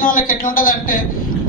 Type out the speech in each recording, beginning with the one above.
వచ్చిన వాళ్ళకి ఎట్లుంటది అంటే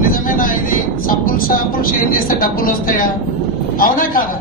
నిజమేనా ఇది శాంపుల్ చేంజ్ చేస్తే డబ్బులు వస్తాయా, అవునా కాదా?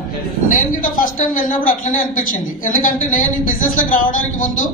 నేను గిట్ట ఫస్ట్ టైం వెళ్ళినప్పుడు అట్లనే అనిపించింది. ఎందుకంటే నేను ఈ బిజినెస్ లోకి రావడానికి ముందు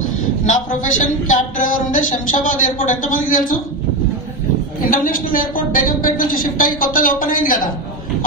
నా ప్రొఫెషన్ క్యాబ్ డ్రైవర్ ఉండే. శంషాబాద్ ఎయిర్పోర్ట్ ఎంతమందికి తెలుసు? ఇంటర్నేషనల్ ఎయిర్పోర్ట్ బేగంపేట నుంచి షిఫ్ట్ అయ్యి కొత్తగా ఓపెన్ అయింది కదా.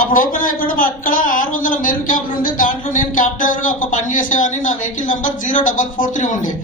అప్పుడు ఓపెన్ అయిపోవడం అక్కడ 600 మెరూన్ క్యాబ్లు ఉండే. దాంట్లో నేను క్యాబ్ డ్రైవర్ గా ఒక పని చేసేవాడిని. నా వెహికల్ నంబర్ 0443 ఉండే.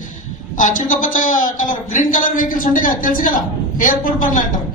ఆ చిలకపచ్చ కలర్ గ్రీన్ కలర్ వెహికల్స్ ఉండే కదా, తెలుసు కదా, ఎయిర్పోర్ట్ పనులు అంటారు.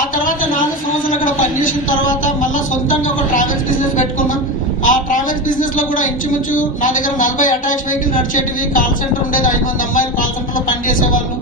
ఆ తర్వాత 4 సంవత్సరాలు అక్కడ పనిచేసిన తర్వాత మళ్ళీ సొంతంగా ఒక ట్రావెల్స్ బిజినెస్ పెట్టుకున్నాం. ఆ ట్రావెల్స్ బిజినెస్ లో కూడా ఇంచుమించు నా దగ్గర 40 అటాచ్ వెహికల్ నడిచేటివి. కాల్ సెంటర్ ఉండేది, 5 అమ్మాయిలు కాల్ సెంటర్ లో పనిచేసేవాళ్ళు.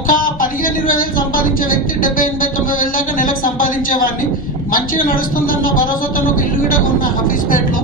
ఒక 15-20 వేలు సంపాదించే వ్యక్తి 70-80-90 వేల దాకా నెలకు సంపాదించేవాడిని. మంచిగా నడుస్తుందన్న భరోసాతో ఒక ఇల్లు కూడా ఉన్న హఫీజ్పేట్ లో.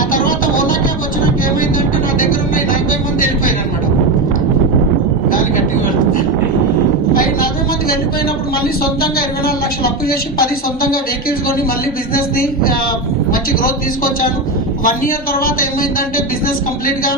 ఆ తర్వాత ఓలా క్యాబ్ వచ్చినాక ఏమైందంటే నా దగ్గర ఉన్న 40 మంది వెళ్ళిపోయారు అనమాట. దాని గట్టిగా వెళ్తుంది. 40 మంది వెళ్ళిపోయినప్పుడు మళ్ళీ సొంతంగా 24 లక్షలు అప్పు చేసి 10 సొంతంగా వెహికల్స్ కొని మళ్ళీ బిజినెస్ ని మంచి గ్రోత్ తీసుకొచ్చాను. 1 ఇయర్ తర్వాత ఏమైందంటే బిజినెస్ కంప్లీట్ గా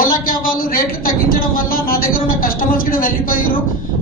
ఓలా క్యాబ్ వాళ్ళు రేట్లు తగ్గించడం వల్ల నా దగ్గర ఉన్న కస్టమర్స్ కూడా వెళ్ళిపోయారు.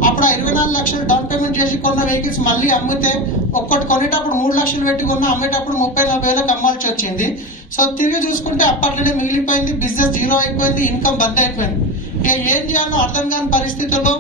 అప్పుడు 24 లక్షలు డౌన్ పేమెంట్ చేసి కొన్న వెహికల్స్ మళ్ళీ అమ్మితే ఒక్కటి కొనేటప్పుడు 3 లక్షలు పెట్టి కొన్నా, అమ్మేటప్పుడు 30-40 వేలకు అమ్మాల్సి వచ్చింది. సో తిరిగి చూసుకుంటే అప్పట్లోనే మిగిలిపోయింది. బిజినెస్ జీరో అయిపోయింది, ఇన్కమ్ బంద్ అయిపోయింది. ఏం చేయాలో అర్థం కాని పరిస్థితుల్లో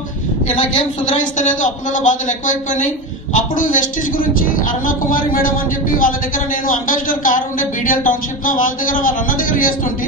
నాకేం సుధరాయిస్తలేదు, అప్పులలో బాధలు ఎక్కువైపోయినాయి. అప్పుడు వెస్టిజ్ గురించి అరుణా కుమారి మేడం అని చెప్పి వాళ్ళ దగ్గర నేను అంబాసిడర్ కార్ ఉండే బీడిఎల్ టౌన్షిప్ లో వాళ్ళ అన్న దగ్గర చేస్తుంటే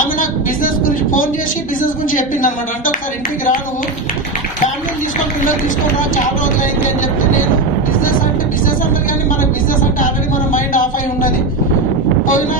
ఆమె నాకు బిజినెస్ గురించి ఫోన్ చేసి బిజినెస్ గురించి చెప్పింది అనమాట. అంటే ఒకసారి ఇంటికి రా, నువ్వు ఫ్యామిలీని తీసుకొని పిల్లలు తీసుకొని రా, చాలా రోజులు అయింది అని చెప్తే నేను బిజినెస్ అంటే కానీ మనకు బిజినెస్ అంటే ఆల్రెడీ మన మైండ్ ఆఫ్ అయి ఉన్నది. పోయినా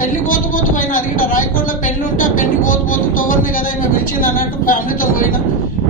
పెళ్లి పోతూ పోయినా, అది ఇట్లా రాయకోడలో పెళ్లి ఉంటే ఆ పెళ్లి పోతూ తోవర్ని కదా ఈమె పిలిచింది అన్నట్టు ఫ్యామిలీతో పోయినా.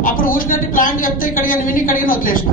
అప్పుడు ఊసినట్టు ప్లాన్ చెప్తే ఇక్కడికి విని ఇక్కడికి వదిలేసిన.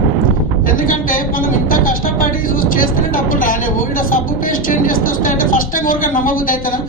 ఎందుకంటే మనం ఇంత కష్టపడి చేస్తేనే డబ్బులు రాలేవు. ఇక్కడ సబ్బు పేస్ట్ చేంజ్ చేస్తే వస్తే అంటే ఫస్ట్ టైం ఎవరికైనా నమ్మబుద్ధి అవుతుందా?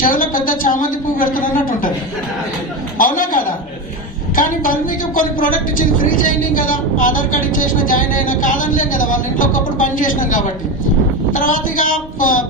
చెవిలో పెద్ద చామంతి పువ్వు పెడుతున్నట్టు ఉంటుంది, అవునా కదా? కానీ బల్మీకి కొన్ని ప్రోడక్ట్ ఇచ్చింది, ఫ్రీ జాయినింగ్ కదా, ఆధార్ కార్డు ఇచ్చేసిన జాయిన్ అయినా కాదనిలేం కదా, వాళ్ళ ఇంట్లో ఒకప్పుడు పని చేసినాం కాబట్టి. తర్వాత ఇక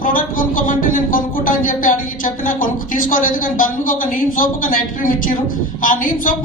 ప్రోడక్ట్ కొనుక్కోమంటే నేను కొనుక్కుంటా అని చెప్పి అడిగి చెప్పినా తీసుకోలేదు. కానీ బల్మీకి ఒక నీమ్ సోప్, ఒక నైట్ క్రీమ్ ఇచ్చారు. ఆ నీమ్ సోప్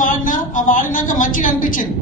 వాడినాక మంచిగా అనిపించింది.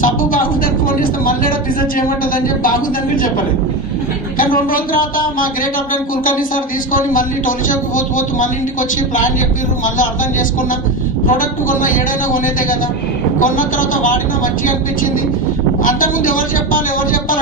సబ్బు బాగుందని ఫోన్ చేస్తే మళ్ళీ బిజినెస్ చేయమంటుంది అని చెప్పి బాగుందని చెప్పలేదు. కానీ 2 రోజుల తర్వాత మా గ్రేట్ అప్లైన్ కుల్కర్ని సార్ తీసుకొని మళ్ళీ టోలిషాకు పోతూ మళ్ళీ ఇంటికి వచ్చి ప్లాన్ చెప్పారు. మళ్ళీ అర్థం చేసుకున్నా, ప్రోడక్ట్ కొన్నా ఏడైనా కొనేదే కదా. కొన్న తర్వాత వాడినా మంచిగా అనిపించింది. అంతకుముందు ఎవరు చెప్పాలి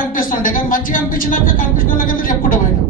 అనిపిస్తుండే, కానీ మంచిగా అనిపించినాక కనిపించిన కింద చెప్పుకుంటూ పోయినా.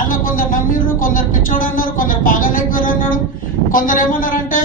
అలా కొందరు నమ్మిర్రు, కొందరు పిచ్చోడు అన్నారు, కొందరు పాగలైపోయారు అన్నాడు. కొందరు ఏమన్నారంటే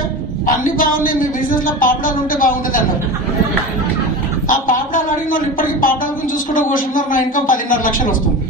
అన్ని బాగున్నాయి, మీ బిజినెస్ లో పాపడాలు ఉంటే బాగుండేది అన్నారు. ఆ పాపడాలు అడిగిన వాళ్ళు ఇప్పటికీ పాపడాల గురించి చూసుకుంటూ కూర్చున్నారు. నా ఇన్కమ్ 10.5 లక్షలు వస్తుంది.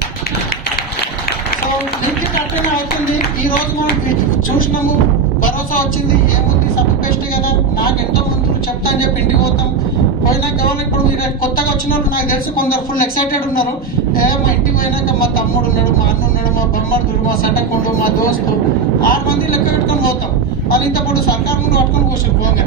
సో దీనికి అట్లనే అవుతుంది. ఈ రోజు మనం చూసినాము, భరోసా వచ్చింది. ఏముంది, సబ్బు పేస్ట్ కదా, నాకు ఎంతో మంది చెప్తా అని చెప్పి ఇంటికి పోతాం. పోయినాక ఎవరు ఇప్పుడు మీరు కొత్తగా వచ్చిన వాళ్ళు నాకు తెలిసి కొందరు ఫుల్ ఎక్సైటెడ్ ఉన్నారు. మా ఇంటికి పోయినాక మా తమ్ముడు ఉన్నాడు, మా అన్న ఉన్నాడు, మా బొమ్మడుతుడు, మా సడ్డకుండు, మా దోస్తు 6 మంది లెక్క పెట్టుకొని పోతాం. వాళ్ళు ఇంతప్పుడు సర్కార్ ముందు పట్టుకొని కూర్చొని పోగా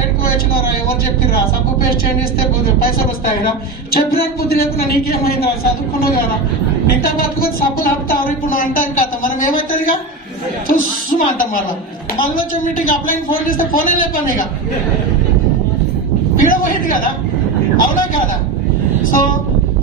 ఏడుకు వచ్చినారా, ఎవరు చెప్పిరా సబ్బు పేస్ట్ చేంజ్ చేస్తే పైసలు వస్తాయిరా, చెప్పినట్టు బుద్ధి లేకుండా నీకేమైందిరా, చదువుకున్నావు కదా, ఇంత బతుకుని సబ్బులు ఆపుతారు. ఇప్పుడు నువ్వు అంటాం కదా, మనం ఏమవుతుంది ఇక చూసుమా అంటాం. మళ్ళీ వచ్చే మీటింగ్ అప్లైన్ ఫోన్ చేస్తే ఫోనే లేపాం, ఇక పీడ పోయింది కదా, అవునా కాదా? సో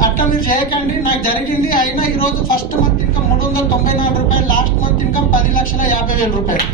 అట్లా మీరు చేయకండి. నాకు జరిగింది. అయినా ఈ రోజు ఫస్ట్ మంత్ ఇన్కమ్ 394 రూపాయలు, లాస్ట్ మంత్ ఇన్కమ్ 10,50,000 రూపాయలు.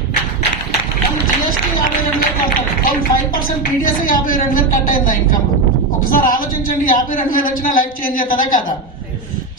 జిఎస్టీ 52,000 కడతారు, 5% టీడీఎస్ 52,000 కట్ అయింది ఇన్కమ్. ఒకసారి ఆలోచించండి, 52,000 వచ్చినా లైఫ్ చేంజ్ అవుతుందా కదా?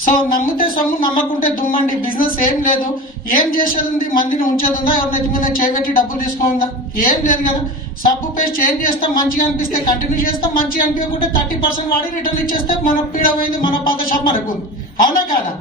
సో నమ్మితే సొమ్ము, నమ్మకుంటే దుమ్మండి. బిజినెస్ ఏం లేదు, ఏం చేసేది ఉంది, మందిని ఉంచేది ఉందా, ఎవరి మీద చేయబెట్టి డబ్బులు తీసుకోందా? ఏం లేదు కదా. సబ్బు పేస్ట్ చేంజ్ చేస్తాం, మంచిగా అనిపిస్తే కంటిన్యూ చేస్తాం, మంచిగా అనిపించకుంటే 30% వాడి రిటర్న్ ఇచ్చేస్తే మన పీడ పోయింది, మన పాత షాప్ మనకు, అవునా కాదా?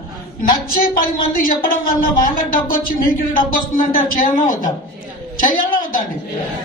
నచ్చి 10 మందికి చెప్పడం వల్ల వాళ్ళకి డబ్బు వచ్చి మీకు డబ్బు వస్తుందంటే అది చేయాలన్నా వద్దండి?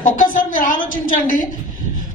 ఒక్కసారి మీరు ఆలోచించండి.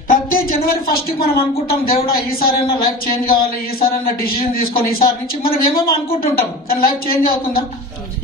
ప్రతి జనవరి 1 మనం అనుకుంటాం, దేవుడా ఈసారైనా లైఫ్ చేంజ్ కావాలి, ఈసారైనా డిసిజన్ తీసుకొని ఈసారి నుంచి మనం ఏమేమో అనుకుంటుంటాం. కానీ లైఫ్ చేంజ్ అవుతుందా?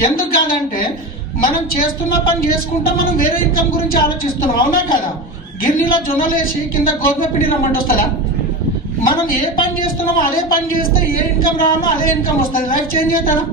ఎందుకు కాదంటే మనం చేస్తున్న పని చేసుకుంటా మనం వేరే ఇన్కమ్ గురించి ఆలోచిస్తున్నాం, అవునా కదా? గిన్నెలో జొన్నలేసి కింద గోధుమ పిండి రమ్మంటే వస్తుందా? మనం ఏ పని చేస్తున్నామో అదే పని చేస్తే ఏ ఇన్కమ్ రావాలో అదే ఇన్కమ్ వస్తుంది. లైఫ్ చేంజ్ అవుతుందా?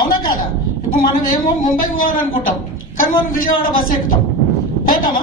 అవునా కదా? ఇప్పుడు మనం ఏమో ముంబై పోవాలనుకుంటాం, కానీ మనం విజయవాడ బస్సు ఎక్కుతాం, పోతామా?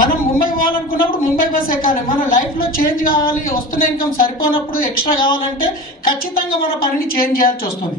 మనం ముంబై పోవాలనుకున్నప్పుడు ముంబై బస్ ఎక్కాలి. మన లైఫ్ లో చేంజ్ కావాలి, వస్తున్న ఇన్కమ్ సరిపోనప్పుడు ఎక్స్ట్రా కావాలంటే ఖచ్చితంగా మన పనిని చేంజ్ చేయాల్సి వస్తుంది.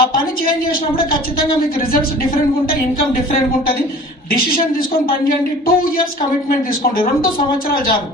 ఆ పని చేంజ్ చేసినప్పుడే ఖచ్చితంగా మీకు రిజల్ట్స్ డిఫరెంట్ ఉంటాయి, ఇన్కమ్ డిఫరెంట్ ఉంటుంది. డిసిషన్ తీసుకొని పని చేయండి. 2 years కమిట్మెంట్ తీసుకోండి. 2 సంవత్సరాలు చాలు.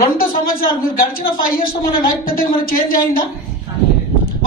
2 సంవత్సరాలు మీరు గడిచిన 5 years లో మన లైఫ్ పెద్దగా మనకు చేంజ్ అయిందా?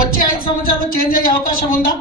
వచ్చే 5 సంవత్సరాలు చేంజ్ అయ్యే అవకాశం ఉందా?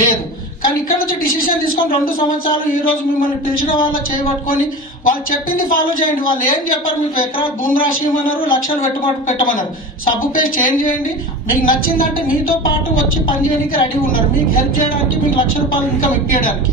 లేదు. కానీ ఇక్కడ నుంచి డిసిషన్ తీసుకొని 2 సంవత్సరాలు ఈ రోజు మిమ్మల్ని పిలిచిన వాళ్ళ చేయబట్టుకొని వాళ్ళు చెప్పింది ఫాలో చేయండి. వాళ్ళు ఏం చెప్పారు, మీకు ఎకరా భూమి రాసి ఇవ్వమన్నారు, లక్షలు పెట్టమన్నారు. సబ్బు పేస్ట్ చేంజ్ చేయండి. మీకు నచ్చిందంటే మీతో పాటు వచ్చి పని చేయడానికి రెడీ ఉన్నారు, మీకు హెల్ప్ చేయడానికి, మీకు ₹1,00,000 ఇన్కమ్ ఇప్పించడానికి.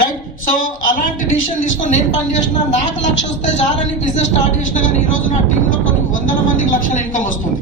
రైట్. సో అలాంటి డిసిషన్ తీసుకొని నేను పని చేసిన, నాకు 1,00,000 వస్తే చాలని బిజినెస్ స్టార్ట్ చేసిన. కానీ ఈ రోజు నా టీంలో కొన్ని 100 మందికి లక్షల ఇన్కమ్ వస్తుంది.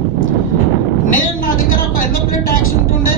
నేను నా దగ్గర ఒక ఎల్లో ప్లేట్ ట్యాక్సీ ఉంటుండే,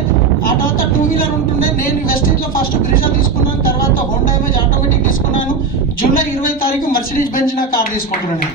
ఆ తర్వాత 2 wheeler ఉంటుండే. నేను వెస్టేజ్ లో ఫస్ట్ బ్రిజా తీసుకున్నాను, తర్వాత హోండా ఇమేజ్ ఆటోమేటిక్ తీసుకున్నాను. జూలై 20 తారీఖు మర్సిడీస్ బెంజ్ నా కార్ తీసుకుంటున్నాను.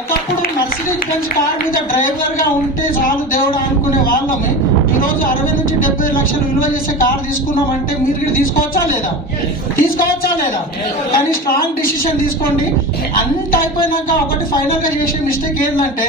ఒకప్పుడు మర్సిడీస్ బెంజ్ కార్ మీద డ్రైవర్ గా ఉంటే చాలు దేవుడా అనుకునే వాళ్ళమే ఈ రోజు 60 నుంచి 70 లక్షలు విలువ చేసే కార్ తీసుకున్నామంటే మీరు కూడా తీసుకోవచ్చా లేదా? కానీ స్ట్రాంగ్ డిసిషన్ తీసుకోండి. అంత అయిపోయినాక ఒకటి ఫైనల్ గా చేసే మిస్టేక్ ఏంటంటే,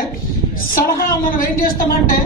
సలహా మనం ఏం చేస్తామంటే,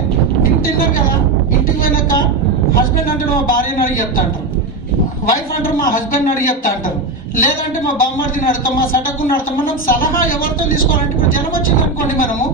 ఇంటిన్నారు కదా, ఇంటికి పోయినాక హస్బెండ్ అంటే మా భార్యని అడిగి చెప్తా అంటారు, వైఫ్ అంటారు మా హస్బెండ్ అడిగి చెప్తా అంటారు, లేదంటే మా బామ్మర్దిని అడతాం, మా సటకుని అడతాం. మనం సలహా ఎవరితో తీసుకోవాలంటే, ఇప్పుడు జనం వచ్చింది అనుకోండి, మనము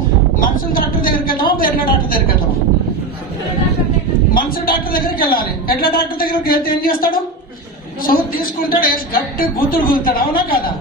మనసుల డాక్టర్ దగ్గరికి వెళ్తామా, వేరే డాక్టర్ దగ్గరికి వెళ్తామా? మనసు డాక్టర్ దగ్గరికి వెళ్ళాలి. ఎట్లా డాక్టర్ దగ్గరికి వెళ్తే ఏం చేస్తాడు? సో తీసుకుంటాడు, గట్టి గుర్తుడు గుర్తాడు. అవునా కదా?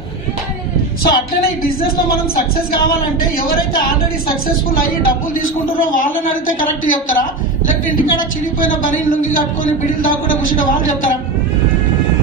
సో అట్లనే ఈ బిజినెస్ లో మనం సక్సెస్ కావాలంటే, ఎవరైతే ఆల్రెడీ సక్సెస్ఫుల్ అయ్యి డబ్బులు తీసుకుంటారో వాళ్ళని అడిగితే కరెక్ట్ చెప్తారా, లేకపోతే ఇంటికాడ చిరిగిపోయిన బనీని లుంగి కట్టుకొని బిడిలు దాక్కుండా కూర్చుంటే వాళ్ళు చెప్తారా?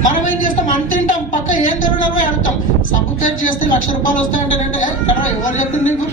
మనం ఏం చేస్తాం, అంత తింటాం, పక్క ఏం తిన్నారో అడుగుతాం. సబ్బు కేర్ చేస్తే ₹1,00,000 వస్తాయంటే ఇక్కడ ఎవరు చెప్తుంది నీకు?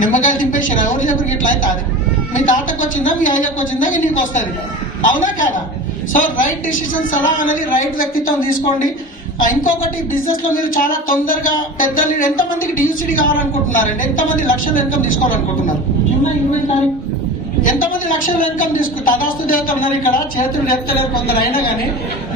నిమ్మకాయలు తింపేసారు, ఎవరు చెప్పారు ఇట్లా అయితే? అది మీ తాతకు వచ్చిందా, మీ అయ్యకు వచ్చిందా, నీకు వస్తుంది. అవునా కదా? సో రైట్ డిసిషన్స్ ఎలా అనేది రైట్ వ్యక్తిత్వం తీసుకోండి. ఇంకొకటి, బిజినెస్ లో మీరు చాలా తొందరగా పెద్ద లీడ్, ఎంతమందికి డియూసిడీ కావాలనుకుంటున్నారండి? ఎంతమంది లక్షల ఇన్కమ్ తీసుకోవాలనుకుంటున్నారు? ఎంతమంది లక్షల ఇన్కమ్ తదాస్తు దేవతలు ఉన్నారు ఇక్కడ, చేతులు లేపుతలేరు కొందరు. అయినా కానీ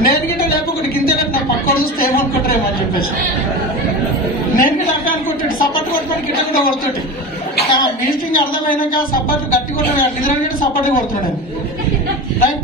నేను గిట్ట లేకపోతే గింత లేపు నాకు పక్కన చూస్తే ఏమనుకుంటారేమో అని చెప్పేసి నేను గిట్ట అట్లా అనుకుంటాడు. సపోర్ట్ కొడుతాడు, గిట్ట కూడా కొడుతుంటే మీటింగ్ అర్థమైనాక సపోర్ట్ గట్టి కొట్టాడు, నిద్ర గిట్ట సపోర్ట్ కొడుతున్నాడు. రైట్.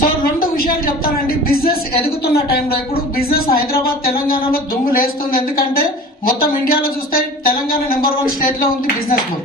సో 2 విషయాలు చెప్తానండి. బిజినెస్ ఎదుగుతున్న టైంలో, ఇప్పుడు బిజినెస్ హైదరాబాద్ తెలంగాణలో దుమ్ము లేస్తుంది. ఎందుకంటే మొత్తం ఇండియాలో చూస్తే తెలంగాణ నెంబర్ 1 స్టేట్ లో ఉంది బిజినెస్ లో.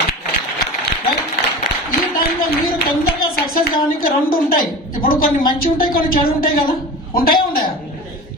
ఈ టైంలో మీరు తొందరగా సక్సెస్ కావడానికి 2 ఉంటాయి. ఇప్పుడు కొన్ని మంచి ఉంటాయి, కొన్ని చెడు ఉంటాయి కదా. ఉంటాయా?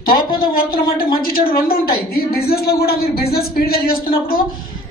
తోపుతో పోతున్నాం అంటే మంచి చెడు 2 ఉంటాయి. ఈ బిజినెస్ లో కూడా మీరు బిజినెస్ స్పీడ్ గా చేస్తున్నప్పుడు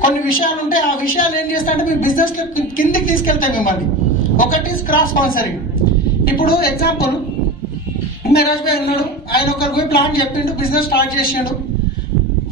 కొన్ని విషయాలు ఉంటాయి. ఆ విషయాలు ఏం చేస్తాయంటే మీ బిజినెస్ కిందికి తీసుకెళ్తాయి మిమ్మల్ని. ఒకటి క్రాస్ స్పాన్సరింగ్. ఇప్పుడు ఎగ్జాంపుల్, మెరాజ్ భాయ్ ఉన్నాడు, ఆయన ఒకరికి పోయి ప్లాన్ చెప్పిండు, బిజినెస్ స్టార్ట్ చేసిండు,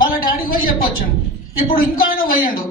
వాళ్ళ డాడీకి పోయి చెప్పొచ్చాడు. ఇప్పుడు ఇంకో ఆయన పోయాడు,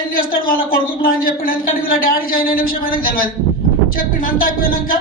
ఏం చేస్తాడు, వాళ్ళ కొడుకు ప్లాన్ చెప్పిండు. ఎందుకంటే వీళ్ళ డాడీ జాయిన్ అయిన విషయం ఆయనకు తెలియదు. చెప్పిండు, అంతా అయిపోయినాక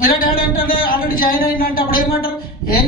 వీళ్ళ డాడీ అంటాడు ఆల్రెడీ జాయిన్ అయిందంటే, అప్పుడు ఏమంటారు,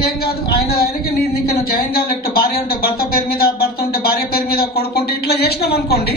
ఏం కాదు, ఆయనకి నీకు నువ్వు జాయిన్ కాదు, లేకపోతే భార్య ఉంటే భర్త పేరు మీద, భర్త ఉంటే భార్య పేరు మీద, కొడుకుంటే ఇట్లా చేసినాం అనుకోండి.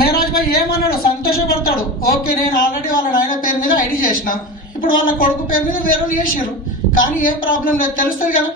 మెరాజ్ భాయ్ ఏమన్నాడు, సంతోషపడతాడు. ఓకే, నేను ఆల్రెడీ వాళ్ళ నాయన పేరు మీద ఐడి చేసిన, ఇప్పుడు వాళ్ళ కొడుకు పేరు మీద వేరే చేసారు, కానీ ఏం ప్రాబ్లం లేదు, తెలుస్తుంది కదా.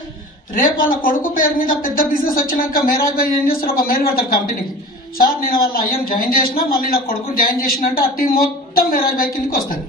రేపు వాళ్ళ కొడుకు పేరు మీద పెద్ద బిజినెస్ వచ్చినాక మెరాజ్ భాయ్ ఏం చేస్తారు, ఒక మెయిల్ పెడతారు కంపెనీకి, సార్ నేను వాళ్ళ అయ్యను జాయిన్ చేసిన, మళ్ళీ నా కొడుకు జాయిన్ చేసిన అంటే ఆ టీం మొత్తం మెరాజ్ భాయ్ కిందకి వస్తుంది.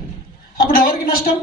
అప్పుడు ఎవరికి నష్టం?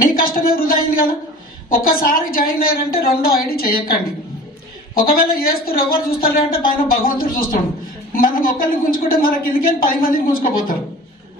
మీ కష్టమే వృధా అయింది కదా. ఒకసారి జాయిన్ అయ్యారంటే 2వ ఐడి చేయకండి. ఒకవేళ చేస్తారు, ఎవరు చూస్తారు అంటే పైన భగవంతుడు చూస్తాడు. మనం ఒకరిని గుంజుకుంటే మన కిందకి 10 మందిని గుంజుకోపోతారు.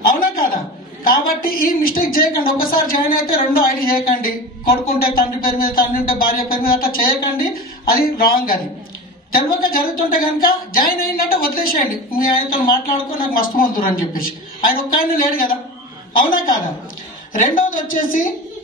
అవునా కాదా? కాబట్టి ఈ మిస్టేక్ చేయకండి. ఒకసారి జాయిన్ అయితే 2వ ఐడి చేయకండి. కొడుకుంటే తండ్రి పేరు మీద, తండ్రి ఉంటే భార్య పేరు మీద, అట్లా చేయకండి. అది రాంగ్. అది తెలియక జరుగుతుంటే కనుక జాయిన్ అయిందంటే వదిలేసేయండి. మీ ఆయనతో మాట్లాడుకో, నాకు మస్తు మందురు అని చెప్పేసి. ఆయన ఒక్క ఆయన లేడు కదా. అవునా కాదా? 2వది వచ్చేసి,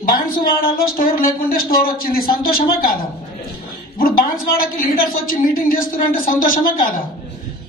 బాన్సువాడలో స్టోర్ లేకుంటే స్టోర్ వచ్చింది, సంతోషమా కాదా? ఇప్పుడు బాన్సువాడకి లీడర్స్ వచ్చి మీటింగ్ చేస్తున్నారంటే సంతోషమా కాదా?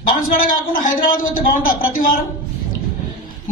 బాన్సువాడ కాకుండా హైదరాబాద్ పోతే బాగుంటుంది. ప్రతి వారం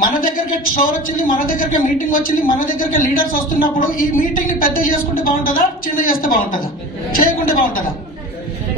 మన దగ్గరికి స్టోర్ వచ్చింది, మన దగ్గరికి మీటింగ్ వచ్చింది, మన దగ్గరికి లీడర్స్ వస్తున్నప్పుడు ఈ మీటింగ్ ని పెద్ద చేసుకుంటే బాగుంటుందా, చిన్న చేస్తే బాగుంటుందా? చేయకుంటే బాగుంటుందా?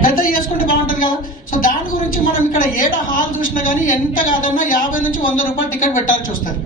పెద్ద చేసుకుంటే బాగుంటుంది కదా. సో దాని గురించి మనం ఇక్కడ ఏడ హాల్ చూసినా కానీ ఎంత కాదన్నా 50 నుంచి 100 రూపాయలు టికెట్ పెట్టాల్సి వస్తుంది.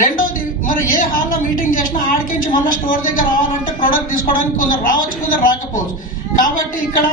2వది, మరి ఏ హాల్లో మీటింగ్ చేసినా ఆడికించి మళ్ళీ స్టోర్ దగ్గర రావాలంటే ప్రొడక్ట్ తీసుకోవడానికి కొందరు రావచ్చు, కొందరు రాకపోవచ్చు. కాబట్టి ఇక్కడ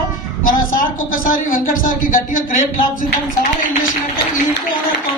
మన సార్కి ఒకసారి వెంకట్ సార్కి గట్టిగా గ్రేట్ క్లాప్స్ ఇద్దాం. సార్ ఏం చేసినట్టే ఈ ఇంటి ఓనర్తో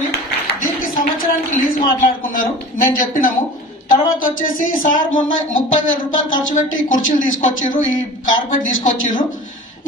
దీనికి సంవత్సరానికి లీజ్ మాట్లాడుకున్నారు, మేము చెప్పినాము. తర్వాత వచ్చేసి సార్ మొన్న 30,000 రూపాయలు ఖర్చు పెట్టి కుర్చీలు తీసుకొచ్చిర్రు, ఈ కార్పెట్ తీసుకొచ్చిర్రు.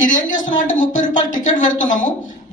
ఇది ఏం చేస్తున్నాం అంటే 30 రూపాయలు టికెట్ పెడుతున్నాము.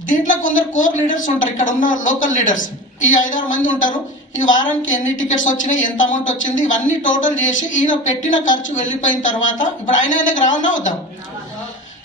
దీంట్లో కొందరు కోర్ లీడర్స్ ఉంటారు, ఇక్కడ ఉన్న లోకల్ లీడర్స్ ఈ 5-6 మంది ఉంటారు. ఈ వారానికి ఎన్ని టికెట్స్ వచ్చినాయి, ఎంత అమౌంట్ వచ్చింది, ఇవన్నీ టోటల్ చేసి ఈయన పెట్టిన ఖర్చు వెళ్ళిపోయిన తర్వాత ఇప్పుడు ఆయనకి రావాలన్నా వద్దాం.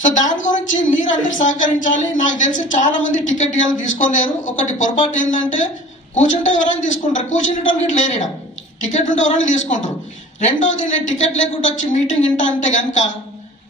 సో దాని గురించి మీరందరూ సహకరించాలి. నాకు తెలిసి చాలా మంది టికెట్ తీసుకోలేరు. ఒకటి పొరపాటు ఏంటంటే కూర్చుంటే ఎవరైనా తీసుకుంటారు, కూర్చుంటే లేరు, టికెట్ ఉంటే ఎవరైనా తీసుకుంటారు. రెండోది నేను టికెట్ లేకుండా వచ్చి మీటింగ్ వింటా అంటే కనుక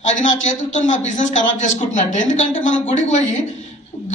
అది నా చేతులతో నా బిజినెస్ ఖరాబ్ చేసుకుంటున్నట్టు. ఎందుకంటే మనం గుడికి పోయి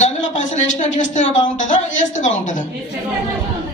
గల్లీలో పైసలు వేసినట్టు చేస్తే బాగుంటుందా, వేస్తే బాగుంటుందా?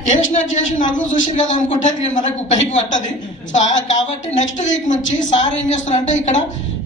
వేసినట్టు చేసి నలుగురు చూసిరు కదా అనుకుంటే మనకు పైకి పట్టది. సో కాబట్టి నెక్స్ట్ వీక్ నుంచి సార్ ఏం చేస్తారంటే ఇక్కడ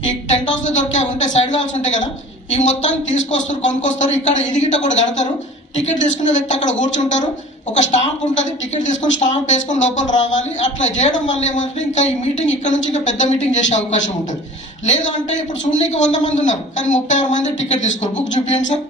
ఈ టెంట్ హౌస్ లో దొరికే ఉంటాయి, సైడ్ వాల్స్ ఉంటాయి కదా, ఈ మొత్తం తీసుకొస్తారు, కొనుక్కొస్తారు. ఇక్కడ ఇది గిట్ట కూడా కడతారు. టికెట్ తీసుకునే వ్యక్తి అక్కడ కూర్చుంటారు, ఒక స్టాంప్ ఉంటుంది, టికెట్ తీసుకుని స్టాంప్ వేసుకొని లోపల రావాలి. అట్లా చేయడం వల్ల ఏమంటే ఇంకా ఈ మీటింగ్ ఇక్కడ నుంచి ఇంకా పెద్ద మీటింగ్ చేసే అవకాశం ఉంటుంది. లేదు అంటే ఇప్పుడు చూడడానికి 100 మంది ఉన్నారు కానీ 36 మంది టికెట్ తీసుకోరు. బుక్ చూపించండి సార్,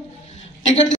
టికెట్